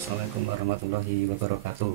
Assalamualaikum warahmatullahi wabarakatuh.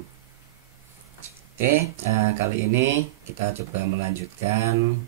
Kali ini kita coba melanjutkan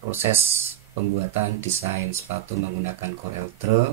proses pembuatan desain sepatu menggunakan CorelDRAW.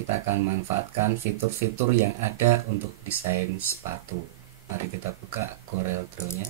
Kita akan memanfaatkan fitur-fitur yang ada untuk desain sepatu. Mari kita buka CorelDRAW-nya.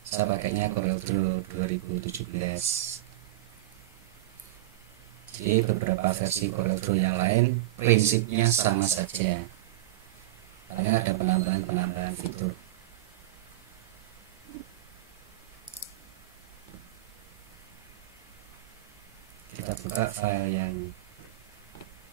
Saya pakainya CorelDRAW 2017. Jadi beberapa versi CorelDRAW yang lain prinsipnya sama saja, hanya ada penambahan fitur. Kita buka file yang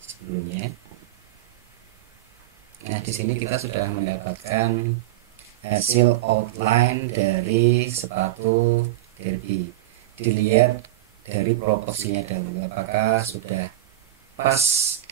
sebelumnya. Nah, di sini kita sudah mendapatkan hasil outline dari sepatu derby. Dilihat dari proporsinya dahulu, apakah sudah pas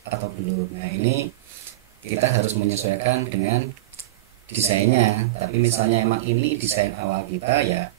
atau belum. Nah, ini kita harus menyesuaikan dengan desainnya. Tapi misalnya emang ini desain awal kita, ya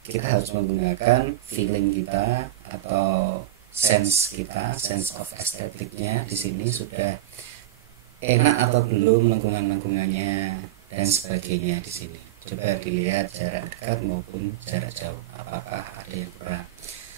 kita harus menggunakan feeling kita atau sense kita, sense of aestheticnya. Di sini sudah enak atau belum lengkungan-lengkungannya dan sebagainya. Di sini coba dilihat jarak dekat maupun jarak jauh, apakah ada yang kurang.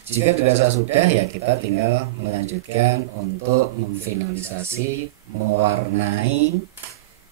Jika dirasa sudah, ya kita tinggal melanjutkan untuk memfinalisasi, mewarnai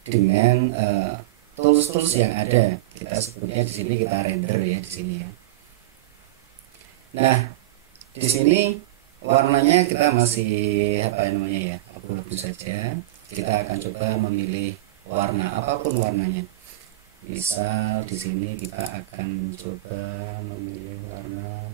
dengan tools-tools yang ada. Kita sebutnya di sini kita render ya di sini ya. Nah, di sini warnanya kita masih abu-abu saja. Kita akan coba memilih warna apapun warnanya. Misal di sini kita akan coba memilih warna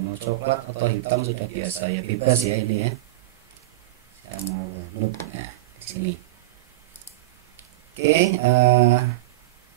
mau coklat atau hitam sudah biasa ya, bebas ya ini ya. Saya mau nude. Nah, di sini.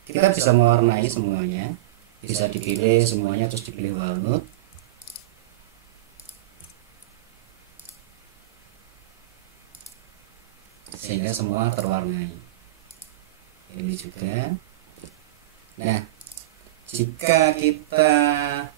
Kita bisa mewarnai semuanya. Bisa dipilih semuanya terus dipilih walnut. Sehingga semua terwarnai. Ini juga. Nah, jika kita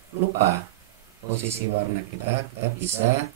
lupa posisi warna kita bisa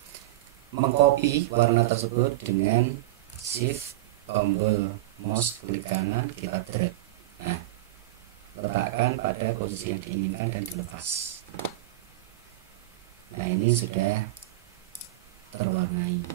mengcopy warna tersebut dengan shift tombol mouse klik kanan, kita drag. Nah, letakkan pada posisi yang diinginkan dan dilepas. Nah, ini sudah terwarnai.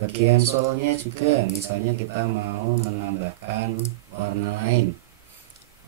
Bagian solnya juga, misalnya kita mau menambahkan warna lain.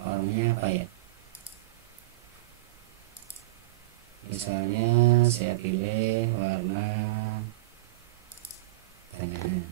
Warnanya apa ya? Misalnya saya pilih warna banana,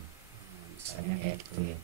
misalnya kayak gitu ya.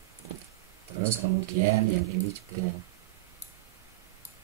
Terus kemudian yang ini juga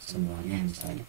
semuanya misalnya.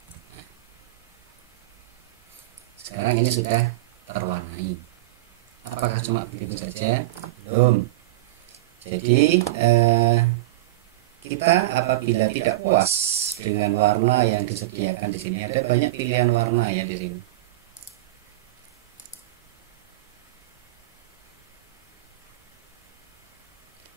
Sekarang ini sudah terwarnai. Apakah cuma begitu saja? Belum. Jadi kita apabila tidak puas dengan warna yang disediakan di sini, ada banyak pilihan warna ya di sini.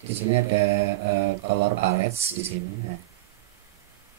Di sini ada color palettes di sini. Nah,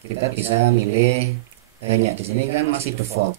kita bisa milih banyak. Di sini kan masih default.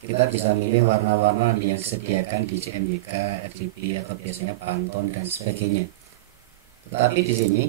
Kita bisa milih warna-warna yang disediakan di CMYK, RGB atau biasanya Pantone dan sebagainya. Tetapi di sini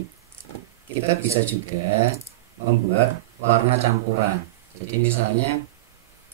kita bisa juga membuat warna campuran. Jadi misalnya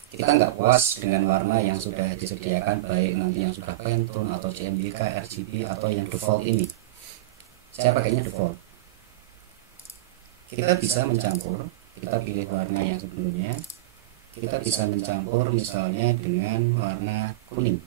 kita nggak puas dengan warna yang sudah disediakan, baik nanti yang sudah Pantone atau CMYK, RGB atau yang default ini. Saya pakainya default. Kita bisa mencampur. Kita pilih warna yang sebelumnya. Kita bisa mencampur misalnya dengan warna kuning.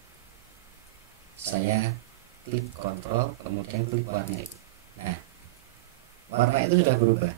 Saya klik kontrol, kemudian klik warna itu. Nah, warna itu sudah berubah.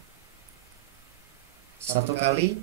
Satu kali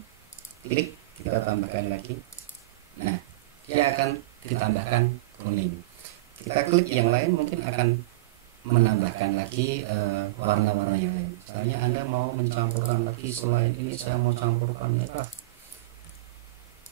klik, kita tambahkan lagi. Nah, dia akan ditambahkan kuning. Kita klik yang lain, mungkin akan menambahkan lagi warna-warna yang lain. Misalnya Anda mau mencampurkan lagi, selain ini saya mau campurkan merah,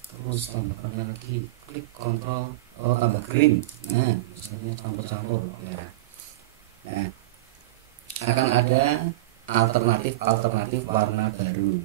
terus tambahkan lagi, klik kontrol, tambah green. Nah, misalnya campur-campur merah. Nah, akan ada alternatif warna baru.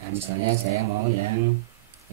Nah, misalnya saya mau yang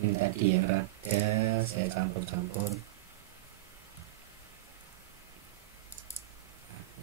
ini tadi ya, rada saya campur-campur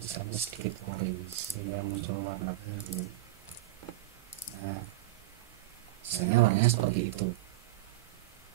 misalnya sedikit orange sehingga muncul warna baru. Nah, misalnya warnanya seperti itu,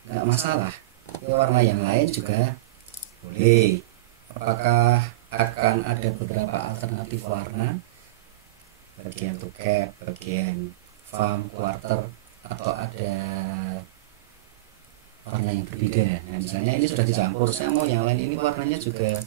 nggak masalah. Warna yang lain juga boleh. Apakah akan ada beberapa alternatif warna, bagian to cap, bagian farm, quarter, atau ada warna yang berbeda. Nah, misalnya ini sudah dicampur, saya mau yang lain ini warnanya juga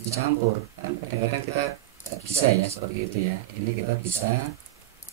dicampur. Kan kadang-kadang kita nggak bisa ya seperti itu ya. Ini kita bisa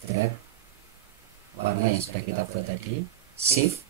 drag warna yang sudah kita buat tadi, shift,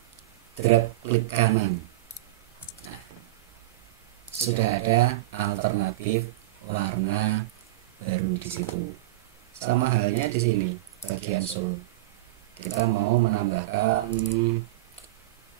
drag, klik kanan. Nah, sudah ada alternatif warna baru di situ. Sama halnya di sini bagian sole. Kita mau menambahkan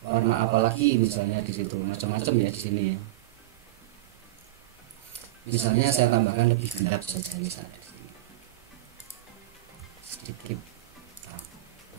warna apa lagi misalnya di situ, macam-macam ya di sini ya. Misalnya saya tambahkan lebih gelap saja misalnya di sini. Sedikit.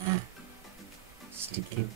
Nah, sedikit.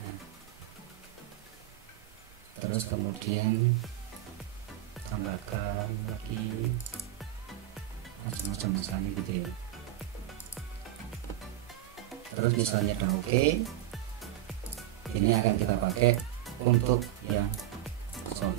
Nah, terus kemudian tambahkan lagi macam-macam misalnya gitu ya. Terus misalnya udah oke, ini akan kita pakai untuk yang sound.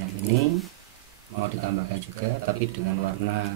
Yang ini mau ditambahkan juga tapi dengan warna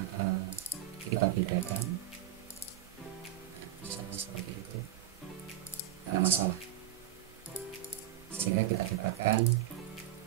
kita bedakan. Nah, misalnya seperti itu, nggak masalah, sehingga kita dapatkan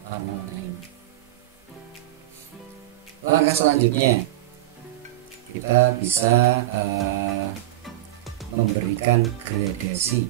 warna-warna ini. Langkah selanjutnya kita bisa memberikan gradasi,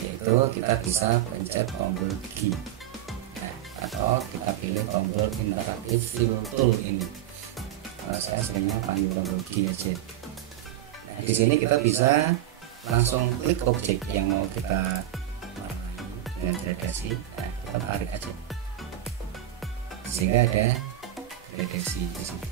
yaitu kita bisa pencet tombol G, nah, atau kita pilih tombol interaktif fill tool ini. Saya seringnya panggil tombol G aja. Nah, di sini kita bisa langsung klik objek yang mau kita warnai dengan gradasi. Nah, kita tarik aja sehingga ada gradasi di situ.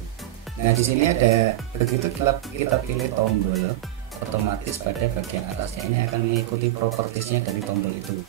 Nah, di sini ada, begitu kita pilih tombol, otomatis pada bagian atasnya ini akan mengikuti propertiesnya dari tombol itu.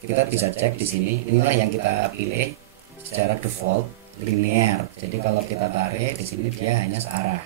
Kita bisa cek di sini, inilah yang kita pilih secara default linear. Jadi kalau kita tarik di sini dia hanya searah.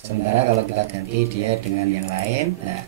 Sementara kalau kita ganti dia dengan yang lain, nah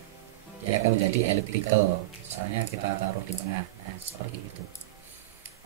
dia akan menjadi elliptical. Misalnya kita taruh di tengah. Nah, seperti itu.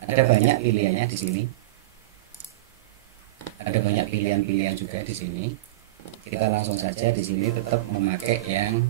Ada banyak pilihannya di sini. Ada banyak pilihan-pilihan juga di sini. Kita langsung saja di sini tetap memakai yang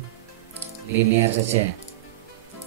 linear saja,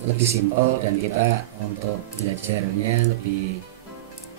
lebih simpel dan kita untuk belajarnya lebih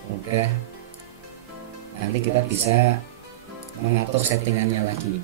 mudah. Nanti kita bisa mengatur settingannya lagi.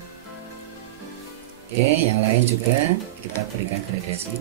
Oke, yang lain juga kita berikan gradasi.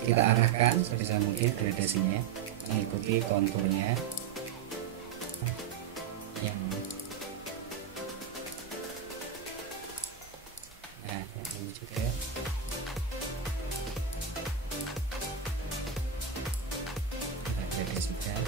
Kita arahkan sebisa mungkin gradasinya mengikuti konturnya. Yang nah, yang ini juga kita gradasikan.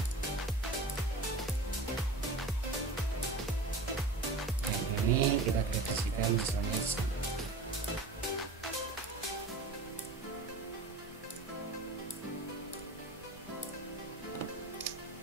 Yang ini kita gradasikan misalnya di sini.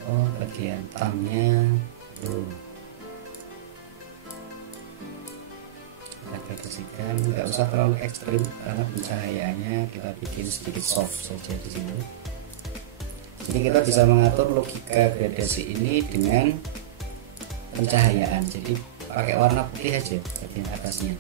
Oh, bagian thumbnya tuh kita gradasikan, nggak usah terlalu ekstrim karena pencahayaannya kita bikin sedikit soft saja di sini. Jadi kita bisa mengatur logika gradasi ini dengan pencahayaan. Jadi pakai warna putih aja bagian atasnya.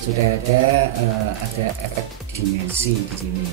Sudah ada efek dimensi di sini.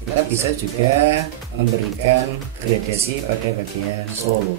Kita bisa juga memberikan gradasi pada bagian solo.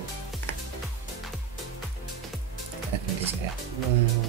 Kita gradasikan. Wow.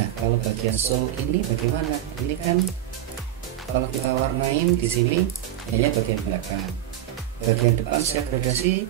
Nah, kalau bagian solo ini bagaimana? Ini kan kalau kita warnain di sini hanya bagian belakang. Bagian depan saya gradasi,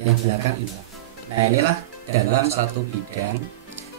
yang belakang ini. Nah, inilah dalam satu bidang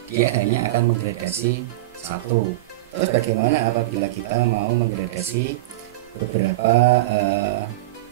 dia hanya akan menggradasi satu. Terus bagaimana apabila kita mau menggradasi beberapa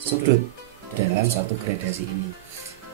sudut dalam satu gradasi ini?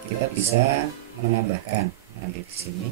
kita bisa menambahkan nanti di sini.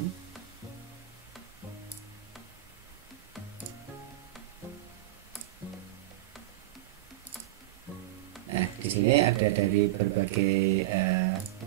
Nah, di sini ada dari berbagai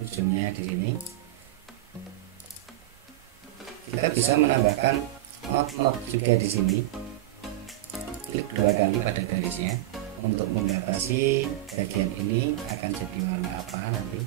ujungnya di sini. Kita bisa menambahkan not juga di sini. Klik 2 kali pada garisnya untuk membatasi bagian ini akan jadi warna apa nanti.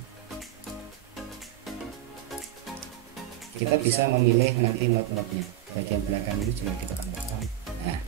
Kita bisa memilih nanti not-notnya. Bagian belakang ini juga kita tambahkan. Nah,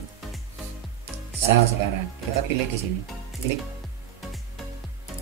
bisa sekarang kita pilih di sini. Klik.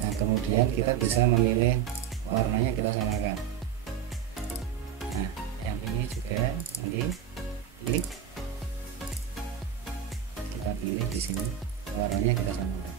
Nah, kemudian kita bisa memilih warnanya, kita samakan. Nah, yang ini juga nanti klik, kita pilih di sini warnanya, kita samakan.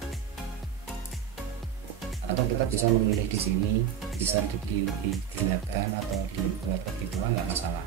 Atau kita bisa memilih di sini, bisa digelapkan atau dibuat lebih tua, nggak masalah.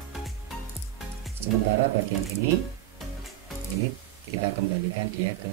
Sementara bagian ini kita kembalikan dia ke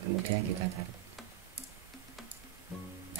kemudian kita tarik.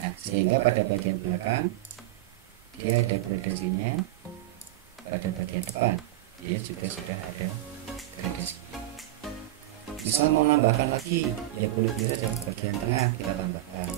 Nah, sehingga pada bagian belakang dia ada gradasinya, pada bagian depan dia juga sudah ada gradasinya. Misal mau nambahkan lagi, ya boleh saja bagian tengah kita tambahkan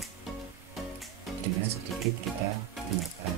dengan sedikit kita gelapkan.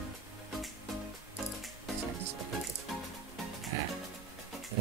Nah,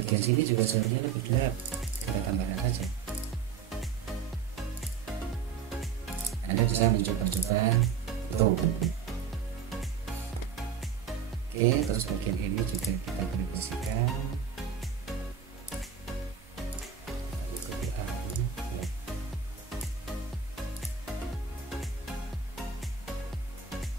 bagian sini juga seharusnya lebih gelap, kita tambahkan saja. Anda bisa mencoba-coba itu. Oke, terus bagian ini juga kita gradasikan.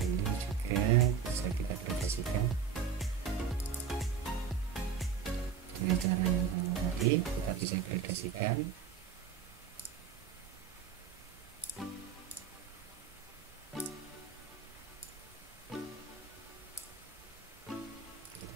Ini juga bisa kita gradasikan dengan cara yang sama tadi. Kita bisa gradasikan.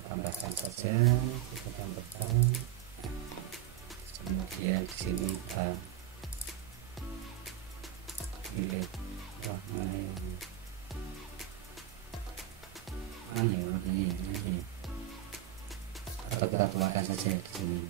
Tambahkan saja, kita tambahkan. Kemudian di sini kita pilih warna yang mana ya, warnanya ini, atau kita tuakan saja di sini.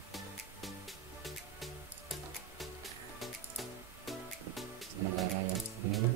Sementara yang ini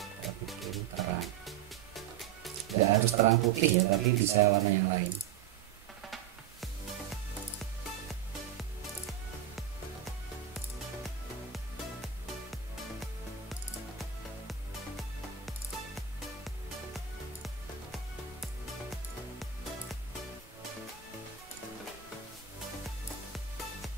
kita bikin terang. Tidak harus terang putih ya, tapi bisa warna yang lain.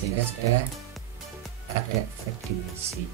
Sehingga sudah ada efek dimensi.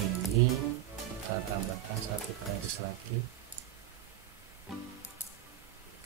Ini kita tambahkan satu garis lagi,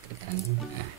klik kanan. Nah,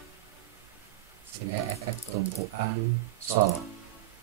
sehingga efek tumpukan sol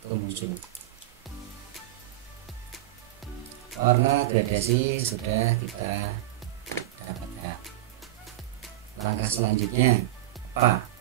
itu muncul. Warna gradasi sudah kita dapatkan. Langkah selanjutnya apa?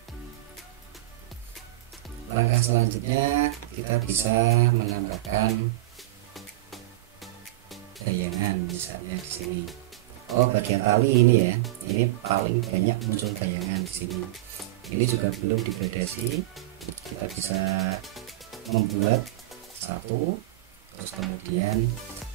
Langkah selanjutnya kita bisa menambahkan bayangan, misalnya di sini. Oh, bagian tali ini ya, ini paling banyak muncul bayangan di sini. Ini juga belum digradasi. Kita bisa membuat satu, terus kemudian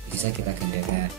bisa kita gandakan.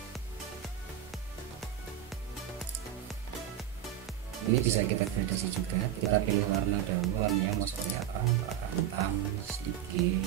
Ini bisa kita gradasi juga. Kita pilih warna dahulu, warnanya mau seperti apa, apakah hitam sedikit,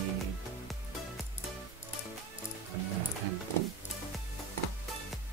kemerahan.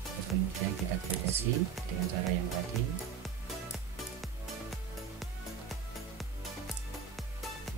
Terus kemudian kita gradasi dengan cara yang tadi.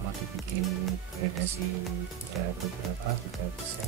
Mau dibikin gradasi ada beberapa juga bisa.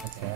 ada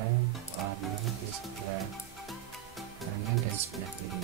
warna di sebelah kanan dan sebelah kiri.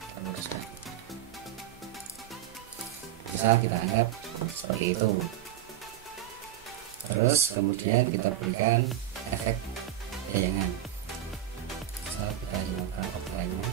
Kita luruskan. Bisa kita anggap seperti itu. Terus kemudian kita berikan efek bayangan. Misal kita hilangkan outline-nya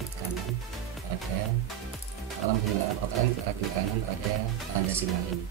di kanan pada, kalau menghilangkan outline kita klik kanan pada tanda silang ini.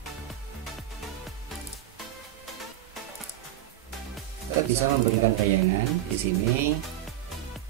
Kita bisa memberikan bayangan di sini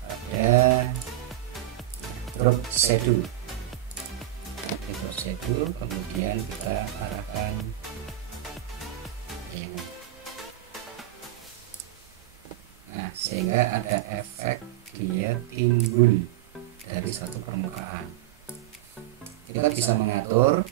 pada drop shadow. Drop shadow, kemudian kita arahkan bayangan. Nah, sehingga ada efek dia timbul dari satu permukaan. Kita bisa mengatur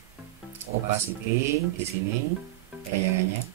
opacity di sini bayangannya.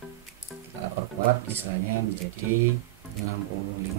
Kita perkuat misalnya menjadi 65.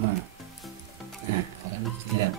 Nah, akan gelap.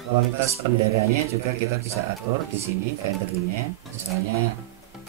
Kualitas pendaranya juga kita bisa atur di sini filternya, misalnya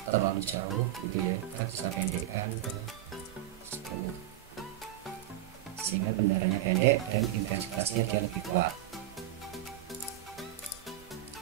terlalu jauh gitu ya, kita bisa pendekkan ke 10 sehingga pendaranya pendek dan intensitasnya dia lebih kuat.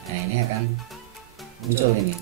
Nah, ini akan muncul ini.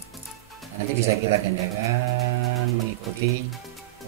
Nanti bisa kita gandakan mengikuti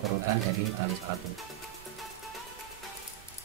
urutan dari tali sepatu.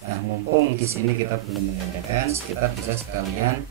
Nah, mumpung di sini kita belum menggandakan, kita bisa sekalian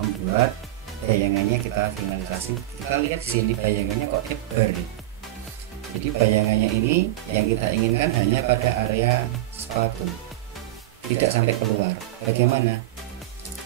membuat bayangannya, kita finalisasi. Kita lihat di sini bayangannya kok nyebar nih. Jadi bayangannya ini yang kita inginkan hanya pada area sepatu, tidak sampai keluar. Bagaimana?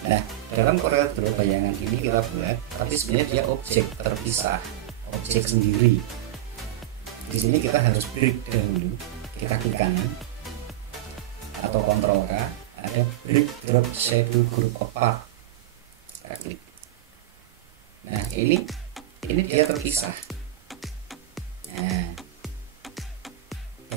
Nah, dalam Corel Draw bayangan ini kita buat, tapi sebenarnya dia objek terpisah, objek sendiri. Di sini kita harus break dahulu. Kita klik kanan atau Ctrl K, ada break drop shadow group apart. Kita klik. Nah, ini dia terpisah. Nah,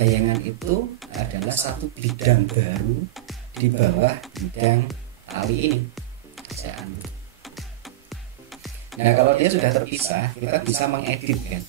bayangan itu adalah satu bidang baru di bawah bidang tali ini. Saya ambil. Nah, kalau dia sudah terpisah, kita bisa mengedit kan.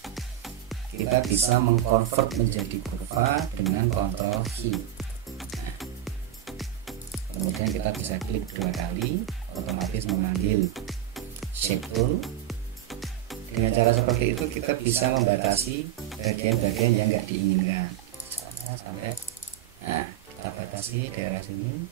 Kita bisa mengkonvert menjadi kurva dengan Ctrl V. Nah, kemudian kita bisa klik 2 kali, otomatis memanggil shape tool. Dengan cara seperti itu kita bisa membatasi bagian-bagian yang nggak diinginkan. Misalnya sampai, nah, kita batasi daerah sini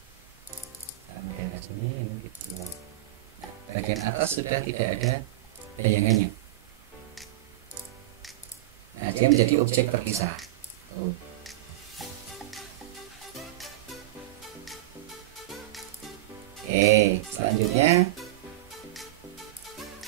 sampai daerah sini, ini gitu. Nah, bagian atas sudah tidak ada bayangannya. Nah, dia menjadi objek terpisah. Oke, selanjutnya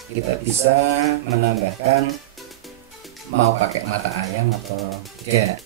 kita bisa menambahkan mau pakai mata ayam atau tidak.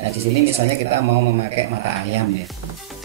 Nah, di sini misalnya kita mau memakai mata ayam ya.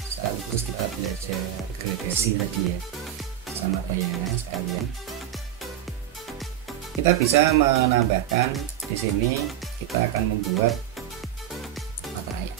Sekaligus kita belajar gradasi tadi ya, sama bayangan sekalian. Kita bisa menambahkan di sini, kita akan membuat mata ayam.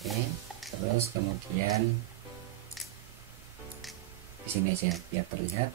Oke, terus kemudian di sini aja biar terlihat.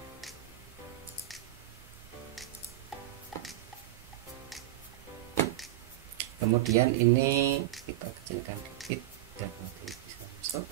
Kemudian ini kita kecilkan dikit dan nanti bisa masuk.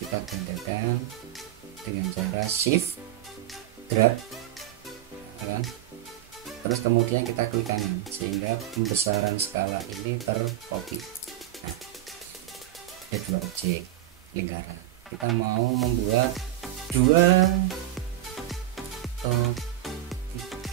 Kita gandakan dengan cara shift drag kan? Terus kemudian kita klik kanan sehingga pembesaran skala ini tercopy. Nah, ada 2 objek lingkaran. Kita mau membuat 2 atau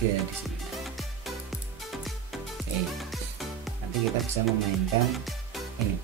3 di sini. Oke, nanti kita bisa memainkan ini.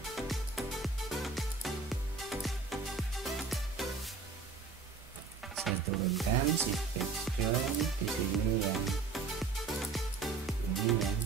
Saya turunkan si background di sini, yang ini yang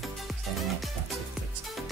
saya naikkan si background.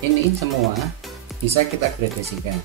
Ini semua bisa kita gradasikan.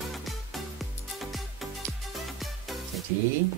Jadi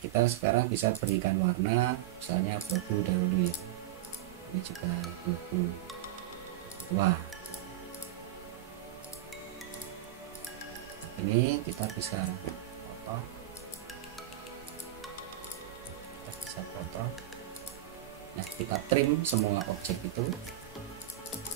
kita sekarang bisa berikan warna, misalnya abu dahulu ya. Ini juga abu. Wah, ini kita bisa foto. bisa potong. Nah, kita trim semua objek itu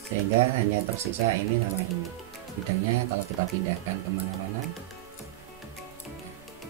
sehingga hanya tersisa ini sama ini. Bidangnya kalau kita pindahkan kemana-mana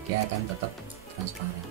dia akan tetap transparan.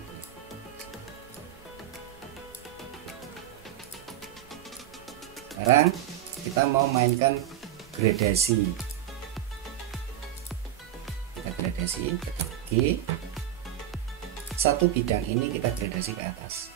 Sekarang kita mau mainkan gradasi. Kita gradasi, tekan G. Satu bidang ini kita gradasi ke atas.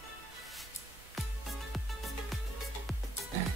Nah,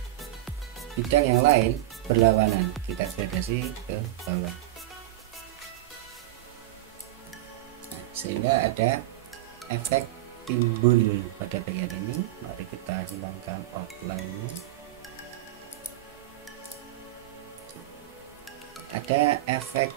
bidang yang lain berlawanan, kita gradasi ke bawah. Nah, sehingga ada efek timbul pada bagian ini. Mari kita hilangkan outline-nya. Ada efek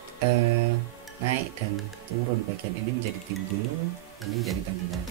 naik dan turun, bagian ini menjadi timbul, ini menjadi tenggelam.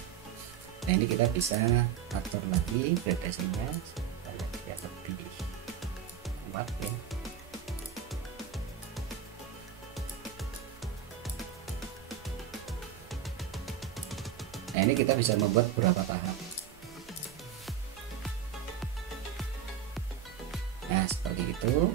Nah, ini kita bisa atur lagi gradasinya supaya dia lebih kuat ya. Nah, ini kita bisa membuat beberapa tahap. Nah, seperti itu.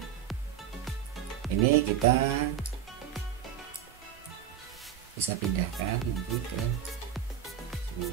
Ini kita bisa pindahkan nanti ke sini.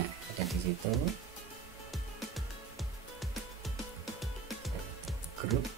Nah, ada di situ grup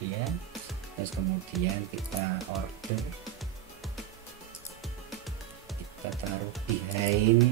dia, terus kemudian kita order, kita taruh behind.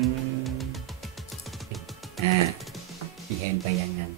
Nah, behind bayangan,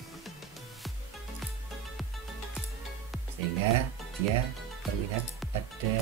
sehingga dia terlihat ada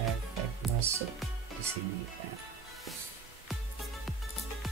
efek masuk di sini. Nah,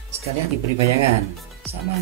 sekalian diberi bayangan sama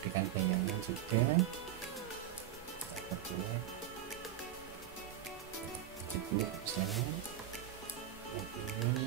berikan bayangan juga. Ini misalnya ini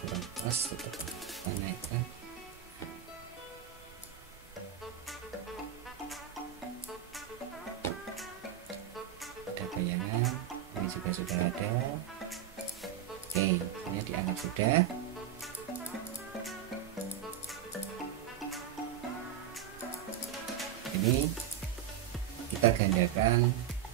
kurang pas, tetap kita naikkan. Bayangan ini juga sudah ada. Oke, ini dianggap sudah. Ini kita gandakan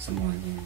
semuanya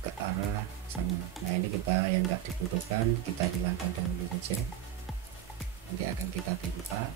ke arah sama. Nah, ini kita yang enggak dibutuhkan kita hilangkan dahulu saja, nanti akan kita tempat.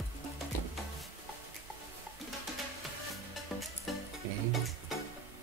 Oke,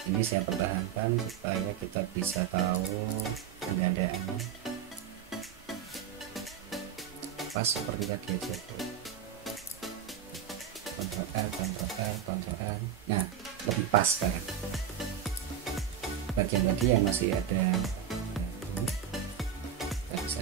ini saya pertahankan supaya kita bisa tahu penggandaannya pas seperti tadi aja. Ctrl L, Ctrl L, Ctrl L. Nah, lebih pas sekarang. Bagian tadi yang masih ada kita bisa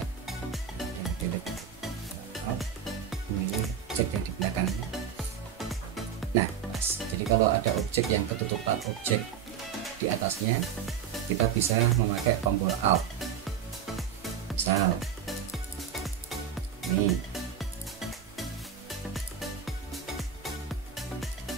delete out, memilih objek yang di belakangnya. Nah, pas. Jadi kalau ada objek yang ketutupan objek di atasnya, kita bisa memakai tombol Alt. Misal ini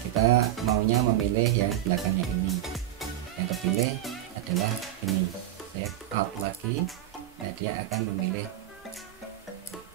kita maunya memilih yang belakangnya ini, yang kepilih adalah ini. Saya Alt lagi, nah dia akan memilih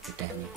bedanya.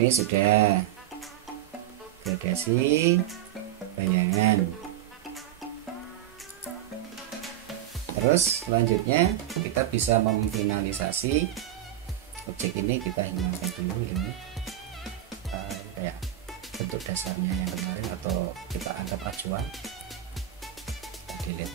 Ini sudah gradasi bayangan. Terus selanjutnya kita bisa memfinalisasi objek ini. Kita hilangkan dulu ini kayak bentuk dasarnya yang kemarin, atau kita anggap acuan, kita delete.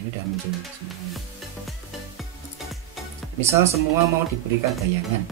Ini udah muncul semuanya. Misal semua mau diberikan bayangan,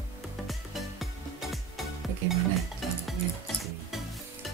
bagaimana caranya?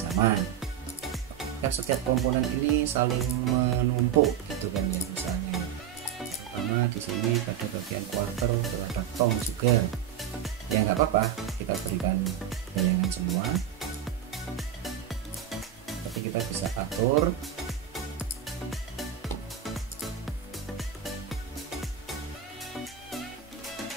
Sama kan setiap komponen ini saling menumpuk gitu kan ya, misalnya sama di sini pada bagian quarter terdapat tong juga. Ya nggak apa-apa, kita berikan bayangan semua. Tapi kita bisa atur.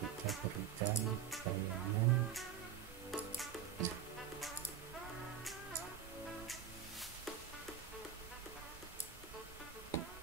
Kita berikan bayangan.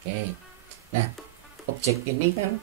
Oke, nah objek ini kan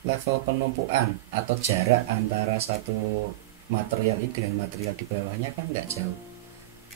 level penumpuan atau jarak antara satu material ini dengan material di bawahnya kan nggak jauh.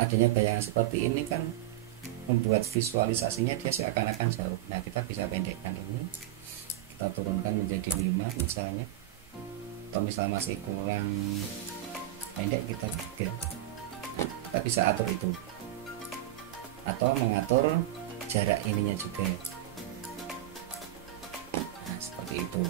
Adanya bayangan seperti ini kan membuat visualisasinya dia seakan-akan jauh. Nah, kita bisa pendekkan ini, kita turunkan menjadi 5 misalnya, atau misal masih kurang pendek kita 3. Kita bisa atur itu, atau mengatur jarak ininya juga. Nah, seperti itu.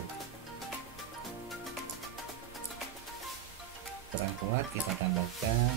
Kurang kuat kita tambahkan.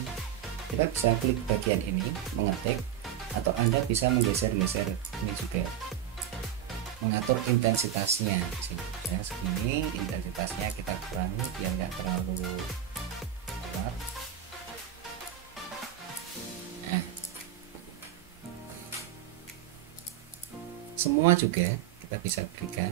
Kita bisa klik bagian ini mengetik, atau Anda bisa menggeser-geser ini juga, mengatur intensitasnya di sini. Ya, segini intensitasnya kita kurangi biar nggak terlalu kuat. Nah, semua juga kita bisa berikan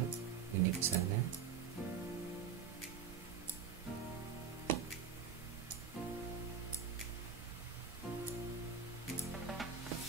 ini ke sana.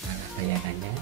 Nah, bayangannya.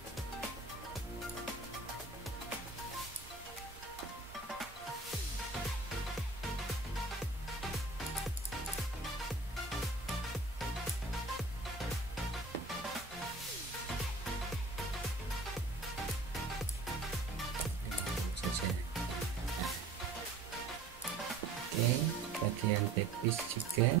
Oke, bagian backpiece juga.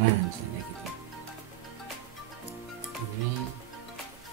Nah, misalnya gitu. Ini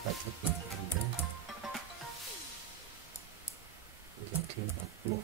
40 jadi 40.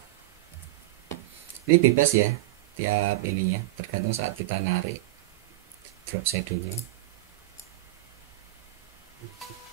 Ini bebas ya, tiap ininya tergantung saat kita narik drop shadownya.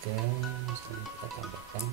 Juga misalnya kita tambahkan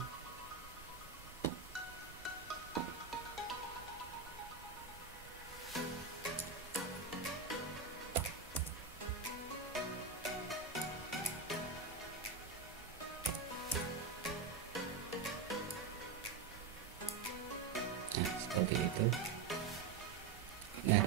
seperti itu. Nah,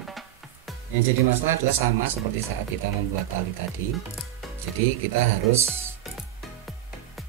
yang jadi masalah adalah sama seperti saat kita membuat tali tadi. Jadi kita harus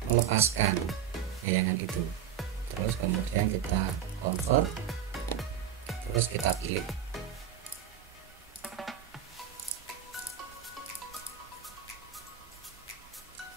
melepaskan bayangan itu, terus kemudian kita convert, terus kita pilih.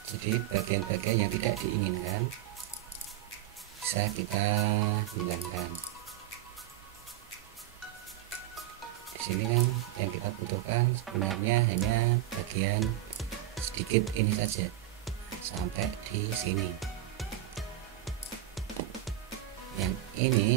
Jadi bagian-bagian yang tidak diinginkan bisa kita hilangkan. Di sini kan yang kita butuhkan sebenarnya hanya bagian sedikit ini saja, sampai di sini. Yang ini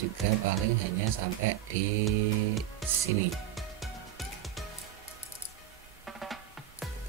juga paling hanya sampai di sini.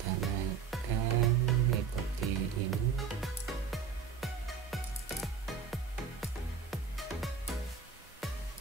Tanamkan seperti ini.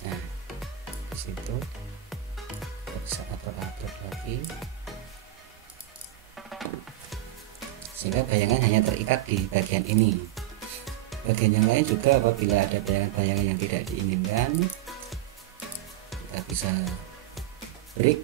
Nah, di situ bisa atur-atur lagi, sehingga bayangan hanya terikat di bagian ini. Bagian yang lain juga apabila ada bayangan-bayangan yang tidak diinginkan, kita bisa break,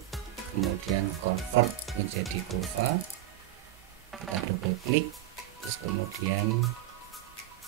kemudian convert menjadi kurva, kita double klik, terus kemudian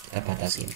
kita batasin.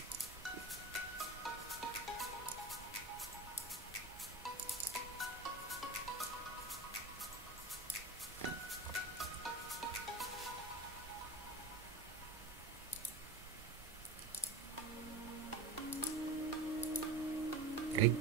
Break,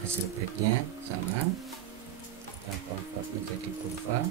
hasil breaknya sama, kita convert menjadi kurva,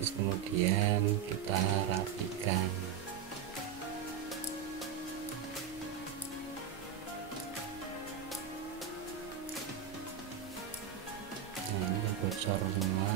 terus kemudian kita rapikan. Nah, ini bocor semua.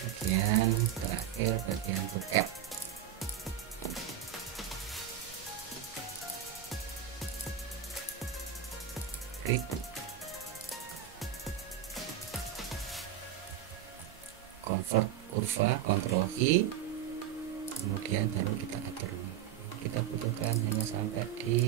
Bagian terakhir bagian bokep. Klik convert kurva, Ctrl I, kemudian baru kita atur. Kita butuhkan hanya sampai di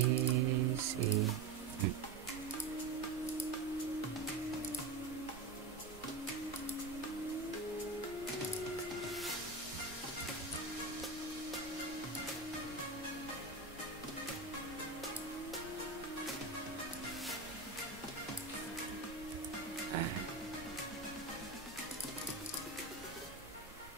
sini.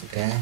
Sudah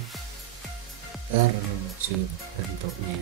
terwujud bentuknya.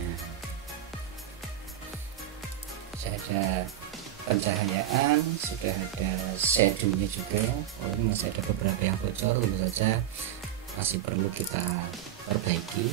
Sudah ada pencahayaan, sudah ada shadownya juga. Oh, ini masih ada beberapa yang bocor, tentu saja masih perlu kita perbaiki.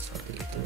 Seperti itu.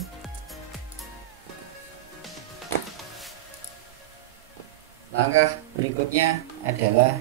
Langkah berikutnya adalah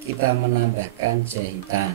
kita menambahkan jahitan.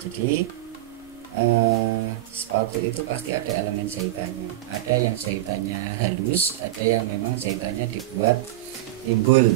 Jadi sepatu itu pasti ada elemen jahitannya. Ada yang jahitannya halus, ada yang memang jahitannya dibuat timbul.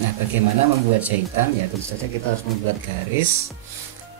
Nah, bagaimana membuat jahitan? Ya tentu saja kita harus membuat garis,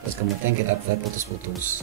terus kemudian kita buat putus-putus.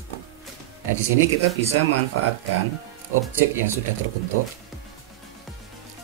Nah, di sini kita bisa manfaatkan objek yang sudah terbentuk,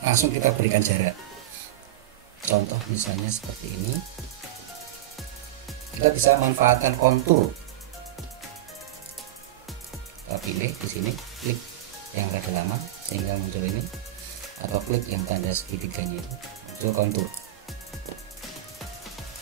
langsung kita berikan jarak. Contoh misalnya seperti ini, kita bisa manfaatkan kontur. Kita pilih di sini, klik yang rada lama sehingga muncul ini, atau klik yang tanda segitiganya itu, muncul kontur.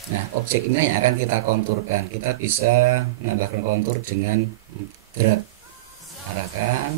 Nah, objek ini yang akan kita konturkan. Kita bisa menambahkan kontur dengan drag, arahkan,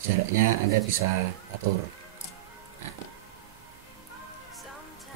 jaraknya Anda bisa atur. Nah,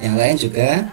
yang lain juga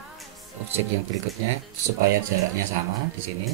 objek yang berikutnya supaya jaraknya sama di sini.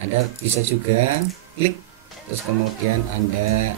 Anda bisa juga klik, terus kemudian Anda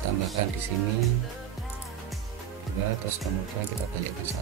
tambahkan di sini 2, terus kemudian kita balikkan 1.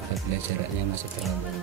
Apabila jaraknya masih terlalu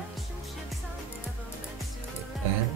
lebar.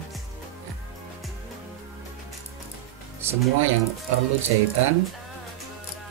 Semua yang perlu jahitan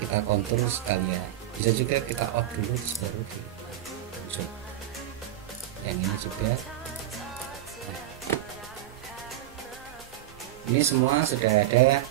kita kontur sekalian. Bisa juga kita out dulu terus baru muncul. Yang ini juga. Nah, ini semua sudah ada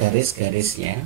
garis-garisnya.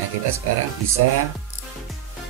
Nah, kita sekarang bisa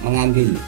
mengambil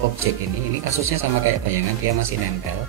objek ini kasusnya sama kayak bayangan, dia masih nempel,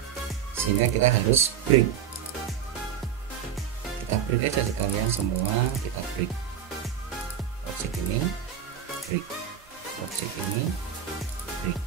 sehingga kita harus break. Kita break aja sekalian semua, kita break. Objek ini break, objek ini break,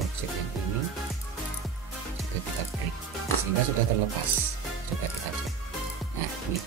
objek yang ini juga kita break, sehingga sudah terlepas. Coba kita cek. Nah, ini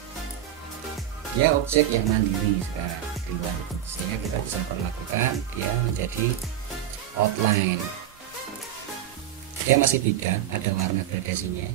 dia objek yang mandiri sekarang di luar itu, sehingga kita bisa perlakukan dia menjadi outline. Dia masih tidak ada warna gradasinya.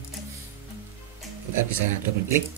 Kita bisa double klik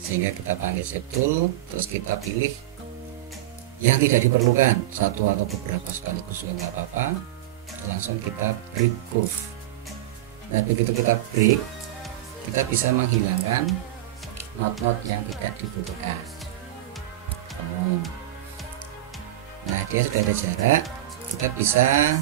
sehingga kita panggil shape tool, terus kita pilih yang tidak diperlukan, satu atau beberapa sekaligus juga nggak apa-apa. Langsung kita break curve. Nah, begitu kita break, kita bisa menghilangkan not-not yang tidak dibutuhkan. Nah, dia sudah ada jarak, kita bisa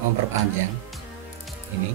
memperpanjang ini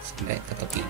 sampai ke tepi.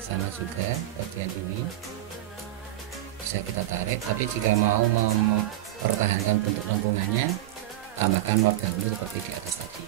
Sama juga bagian ini bisa kita tarik, tapi jika mau mempertahankan bentuk lengkungannya, tambahkan not dahulu seperti di atas tadi.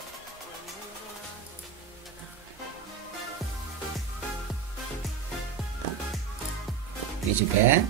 ini juga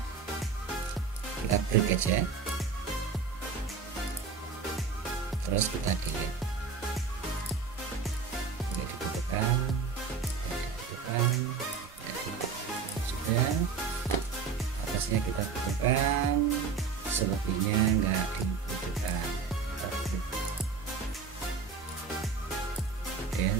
kita break aja, terus kita delete. Oke, dibutuhkan sudah, atasnya kita butuhkan, selebihnya enggak dibutuhkan. Del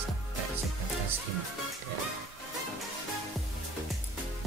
sampai sebatas ini.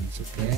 Ini juga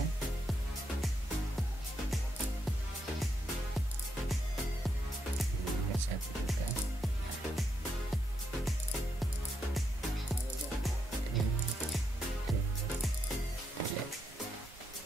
ini saya butuhkan.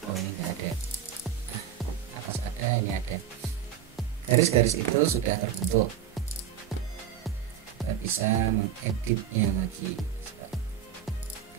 Oh, ini enggak ada, atas ada, ini ada. Garis-garis itu sudah terbentuk, kita bisa mengeditnya lagi.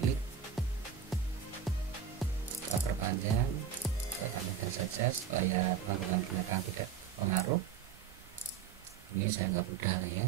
Klik, kita perpanjang, kita tambahkan saja supaya penampilan belakang tidak pengaruh. Ini saya nggak mudah lah ya.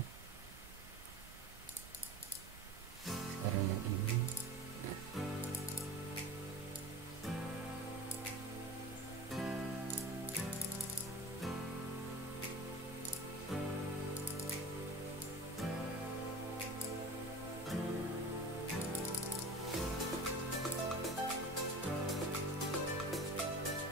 Sekarang yang ini,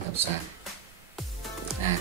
nggak usah. Nah,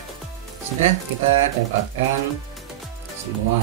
sudah kita dapatkan semua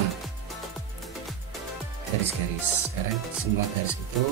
garis-garis. Sekarang semua garis itu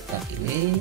kita pilih,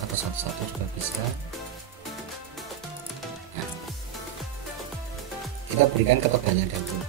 atau satu-satu juga bisa. Nah, kita berikan ketebalan dahulu,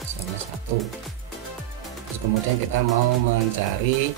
misalnya 1. Terus kemudian kita mau mencari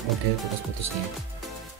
model putus-putusnya.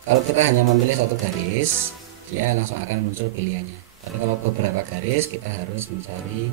Kalau kita hanya memilih satu garis, dia langsung akan muncul pilihannya. Tapi kalau beberapa garis, kita harus mencari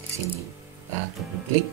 di sini. Kita double klik.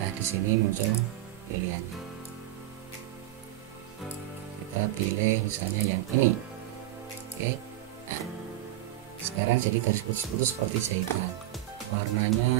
Nah, di sini muncul pilihannya. Kita pilih misalnya yang ini. Oke. Nah, sekarang jadi garis putus-putus seperti jahitan. Warnanya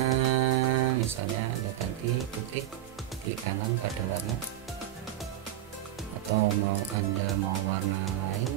misalnya ada tadi putih, klik kanan pada warna, atau Anda mau warna lain.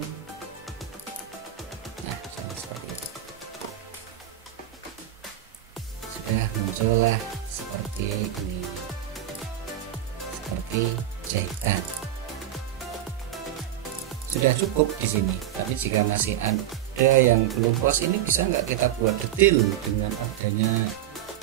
Nah, sama seperti itu. Sudah muncullah seperti ini, seperti jahitan. Sudah cukup di sini. Tapi jika masih ada yang belum puas, ini bisa nggak kita buat detail dengan adanya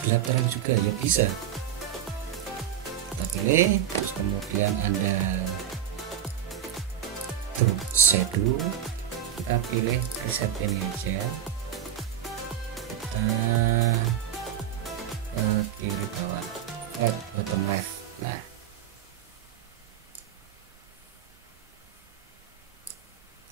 gelap terang juga? Ya bisa. Kita pilih, terus kemudian Anda drop shadow, kita pilih preset ini aja, kita ke kiri bawah, bottom left. Nah,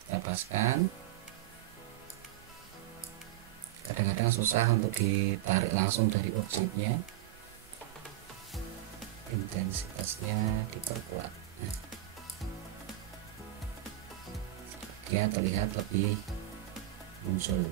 kita paskan. Kadang-kadang susah untuk ditarik langsung dari objeknya, intensitasnya diperkuat. Nah, dia terlihat lebih muncul.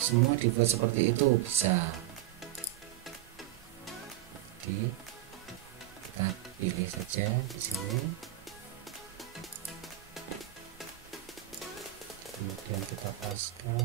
Semua dibuat seperti itu bisa. Jadi kita pilih saja di sini, kemudian kita paskan.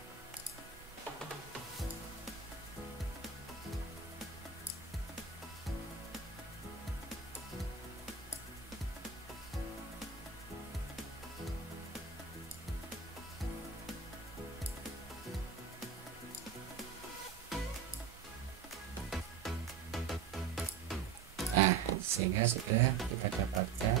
Nah, sehingga sudah kita dapatkan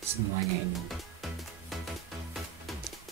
semuanya ini.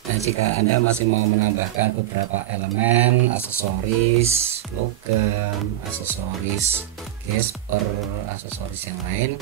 Nah, jika Anda masih mau menambahkan beberapa elemen, aksesoris, logam, aksesoris gesper, aksesoris yang lain,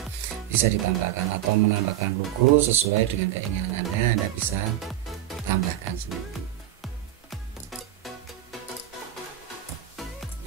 bisa ditambahkan atau menambahkan logo sesuai dengan keinginan Anda bisa tambahkan sendiri.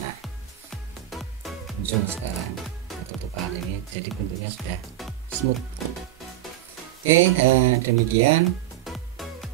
Nah, muncul sekarang ketutupan ini, jadi bentuknya sudah smooth. Oke, demikian.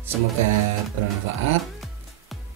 Semoga bermanfaat.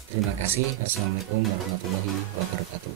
Terima kasih. Wassalamualaikum warahmatullahi wabarakatuh.